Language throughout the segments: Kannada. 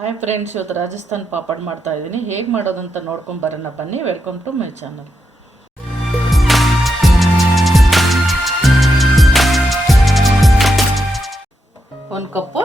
ಹಾಯ್ ಫ್ರೆಂಡ್ಸ್, ಇವತ್ತು ರಾಜಸ್ಥಾನ್ ಪಾಪಡ್ ಮಾಡ್ತಾ ಇದ್ದೀನಿ. ಹೇಗೆ ಮಾಡೋದಂತ ನೋಡ್ಕೊಂಡು ಬರೋಣ ಬನ್ನಿ. Welcome to my channel. ಒಂದು ಕಪ್ಪು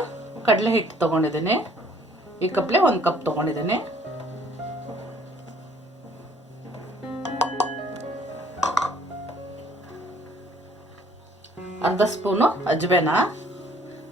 ಕಡಲೆ ಹಿಟ್ಟು ತೊಗೊಂಡಿದ್ದೀನಿ. ಈ ಕಪ್ಲೆ 1 ಕಪ್ ತೊಗೊಂಡಿದ್ದೀನಿ. ಅರ್ಧ ಸ್ಪೂನು ಅಜ್ವೇನ,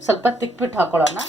ಸ್ವಲ್ಪ ತಿಕ್ಬಿಟ್ಟು ಹಾಕೊಳ್ಳೋಣ.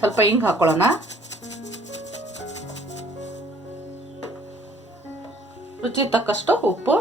ಸ್ವಲ್ಪ ಹಿಂಗೆ ಹಾಕೊಳ್ಳೋಣ. ರುಚಿ ತಕ್ಕಷ್ಟು ಉಪ್ಪು,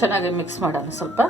ಚೆನ್ನಾಗಿ ಮಿಕ್ಸ್ ಮಾಡೋಣ. ಸ್ವಲ್ಪ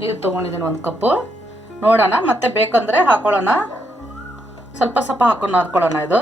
ನೀರು ತೊಗೊಂಡಿದ್ದೀನಿ 1 ಕಪ್ಪು. ನೋಡೋಣ, ಮತ್ತೆ ಬೇಕಂದರೆ ಹಾಕೊಳ್ಳೋಣ. ಸ್ವಲ್ಪ ಸ್ವಲ್ಪ ಹಾಕೊಂಡು ಹಾಕೊಳ್ಳೋಣ. ಇದು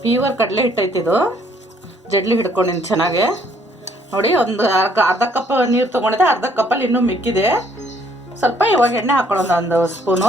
ಪ್ಯೂರ್ ಕಡಲೆ ಹಿಟ್ಟೈತಿ. ಇದು ಜಡ್ಲಿ ಹಿಡ್ಕೊಂಡಿನಿ ಚೆನ್ನಾಗೆ. ನೋಡಿ, ಅರ್ಧ ಕಪ್ ನೀರು ತೊಗೊಂಡಿದ್ದೆ. ಅರ್ಧ ಕಪ್ಪಲ್ಲಿ ಇನ್ನೂ ಮಿಕ್ಕಿದೆ. ಸ್ವಲ್ಪ ಇವಾಗ ಎಣ್ಣೆ ಹಾಕೊಳ್ಳೋಣ. ಒಂದು ಸ್ಪೂನ್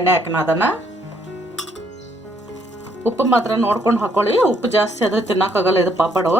ಎಣ್ಣೆ ಹಾಕಿನ. ಅದನ್ನು ಉಪ್ಪು ಮಾತ್ರ ನೋಡ್ಕೊಂಡು ಹಾಕೊಳ್ಳಿ. ಉಪ್ಪು ಜಾಸ್ತಿ ಆದರೆ ತಿನ್ನೋಕ್ಕಾಗಲ್ಲ ಇದು ಪಾಪಡು.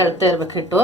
ಎಳ್ತಾ ಇರ್ಬೇಕು ಹಿಟ್ಟು.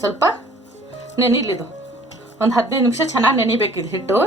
ಸ್ವಲ್ಪ ನೆನಿಲಿದು ಒಂದು 15 ನಿಮಿಷ ಚೆನ್ನಾಗಿ ನೆನಿಬೇಕಿದು ಹಿಟ್ಟು.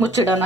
ಮುಚ್ಚಿಡೋಣ.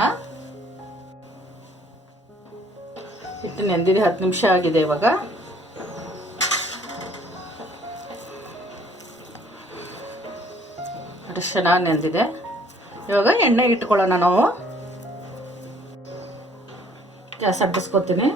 ಹಿಟ್ಟು ನೆಂದಿದೆ, 10 ನಿಮಿಷ ಆಗಿದೆ. ಇವಾಗ ಅದು ಚೆನ್ನಾಗಿ ನೆಂದಿದೆ. ಇವಾಗ ಎಣ್ಣೆ ಇಟ್ಕೊಳ್ಳೋಣ. ನಾವು ಗ್ಯಾಸ್ ಅಡ್ಡಿಸ್ಕೊತೀನಿ.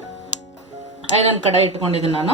ಐರನ್ ಕಡಾಯಿ ಇಟ್ಕೊಂಡಿದ್ದೀನಿ ನಾನು.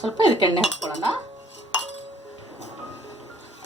ಸ್ವಲ್ಪ ಇದಕ್ಕೆ ಎಣ್ಣೆ ಹಾಕ್ಕೊಳ್ಳೋಣ.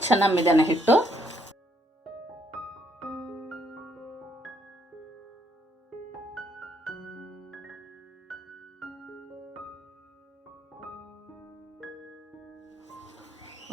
ಚೆನ್ನಾಗಿ ಮಿದನೆ ಹಿಟ್ಟು.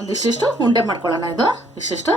ಒಂದಿಷ್ಟು ಉಂಡೆ ಮಾಡ್ಕೊಳ್ಳೋಣ. ಇದು ಇಷ್ಟಿಷ್ಟು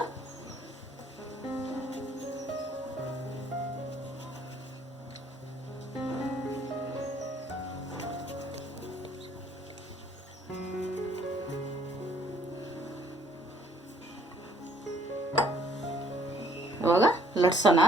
ಇವಾಗ ಲಟ್ಸೋಣ.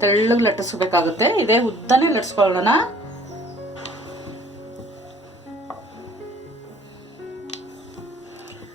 ತೆಳ್ಳಗೆ ಲಟ್ಟಿಸ್ಬೇಕಾಗುತ್ತೆ. ಇದೇ ಉದ್ದನೇ ಲಟ್ಸ್ಕೊಳ್ಳೋಣ.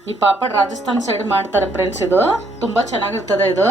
ಈ ಪಾಪಡ್ ರಾಜಸ್ಥಾನ್ ಸೈಡ್ ಮಾಡ್ತಾರೆ ಫ್ರೆಂಡ್ಸ್. ಇದು ತುಂಬ ಚೆನ್ನಾಗಿರ್ತದೆ. ಇದು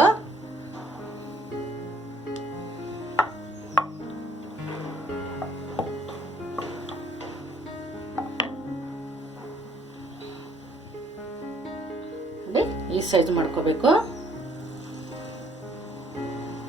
ಈ ಸೈಜ್ ಮಾಡ್ಕೋಬೇಕು.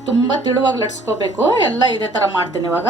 ತುಂಬ ತಿಳುವಾಗಿ ಲಟ್ಸ್ಕೋಬೇಕು. ಎಲ್ಲ ಇದೇ ಥರ ಮಾಡ್ತೀನಿ. ಇವಾಗ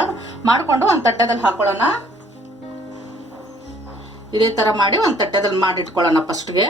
ಮಾಡಿಕೊಂಡು ಒಂದು ತಟ್ಟೆದಲ್ಲಿ ಹಾಕೊಳ್ಳೋಣ. ಇದೇ ಥರ ಮಾಡಿ ಒಂದು ತಟ್ಟೆದಲ್ಲಿ ಮಾಡಿಟ್ಕೊಳ್ಳೋಣ ಫಸ್ಟ್ಗೆ.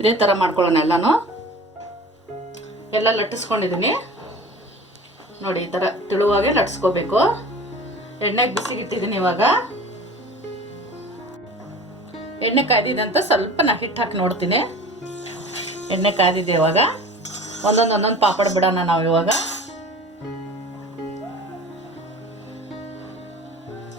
ಇದೇ ಥರ ಮಾಡ್ಕೊಳ್ಳೋಣ. ಎಲ್ಲ ಲಟ್ಟಿಸ್ಕೊಂಡಿದ್ದೀನಿ. ನೋಡಿ, ಈ ಥರ ತಿಳುವಾಗೆ ಲಟ್ಸ್ಕೋಬೇಕು. ಎಣ್ಣೆಗೆ ಬಿಸಿಗಿಟ್ಟಿದ್ದೀನಿ. ಇವಾಗ ಎಣ್ಣೆ ಕಾಯ್ದಿದೆ ಅಂತ ಸ್ವಲ್ಪ ನಾ ಹಿಟ್ಟು ಹಾಕಿ ನೋಡ್ತೀನಿ. ಎಣ್ಣೆ ಕಾಯ್ದಿದೆ. ಇವಾಗ ಒಂದೊಂದು ಪಾಪಡ್ ಬಿಡೋಣ ನಾವು. ಇವಾಗ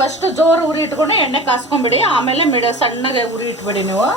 ಫಸ್ಟ್ ಜೋರು ಉರಿ ಇಟ್ಕೊಂಡು ಎಣ್ಣೆ ಕಾಸ್ಕೊಂಬಿಡಿ. ಆಮೇಲೆ ಸಣ್ಣಗೆ ಉರಿ ಇಟ್ಬಿಡಿ. ನೀವು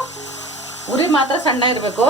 ಉರಿ ಮಾತ್ರ ಸಣ್ಣ ಇರಬೇಕು.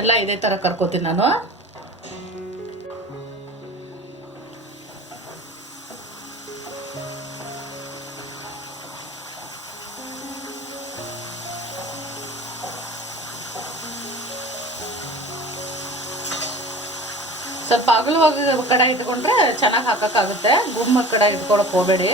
ಎಲ್ಲ ಇದೇ ಥರ ಕರ್ಕೋತೀನಿ ನಾನು. ಸ್ವಲ್ಪ ಅಗಲವಾಗಿ ಕಡಾಯಿ ಇಟ್ಕೊಂಡ್ರೆ ಚೆನ್ನಾಗಿ ಹಾಕೋಕ್ಕಾಗುತ್ತೆ. ಗುಮ್ಮ ಕಡಾಯಿ ಇಟ್ಕೊಳಕ್ಕೆ ಹೋಗಬೇಡಿ.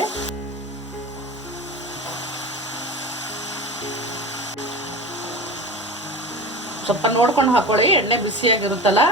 ಸ್ವಲ್ಪ ನೋಡ್ಕೊಂಡು ಹಾಕೊಳ್ಳಿ. ಎಣ್ಣೆ ಬಿಸಿಯಾಗಿರುತ್ತಲ್ಲ,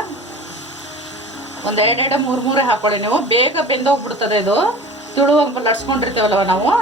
ಒಂದು ಎರಡೆರಡು ಮೂರೇ ಹಾಕೊಳ್ಳಿ. ನೀವು ಬೇಗ ಬೆಂದೋಗ್ಬಿಡ್ತದೆ. ಇದು ತಿಳುವಾಗಿ ಲಡ್ಸ್ಕೊಂಡಿರ್ತೀವಲ್ವ ನಾವು.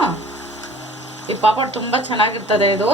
ಈ ಪಾಪಡ್ ತುಂಬ ಚೆನ್ನಾಗಿರ್ತದೆ. ಇದು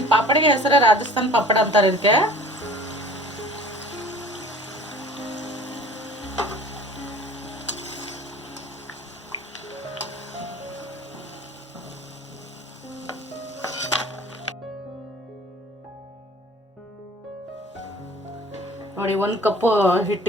ಈ ಪಾಪಡಿಗೆ ಹೆಸರೇ ರಾಜಸ್ಥಾನ್ ಪಾಪಡ್ ಅಂತಾರೆ ಇದಕ್ಕೆ. ನೋಡಿ, 1 ಕಪ್ಪು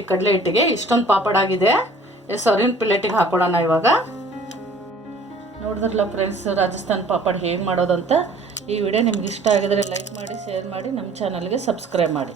ಕಡಲೆ ಹಿಟ್ಟಿಗೆ ಇಷ್ಟೊಂದು ಪಾಪಡ್ ಆಗಿದೆ. ಸರ್ವಿನ ಪ್ಲೇಟಿಗೆ ಹಾಕೊಳ್ಳೋಣ ಇವಾಗ. ನೋಡಿದ್ರಲ್ಲ ಫ್ರೆಂಡ್ಸ್, ರಾಜಸ್ಥಾನ್ ಪಾಪಡ್ ಹೇಗೆ ಮಾಡೋದಂತ. ಈ ವಿಡಿಯೋ ನಿಮ್ಗೆ ಇಷ್ಟ ಆಗಿದರೆ ಲೈಕ್ ಮಾಡಿ, ಶೇರ್ ಮಾಡಿ, ನಮ್ಮ ಚಾನಲ್ಗೆ ಸಬ್ಸ್ಕ್ರೈಬ್ ಮಾಡಿ.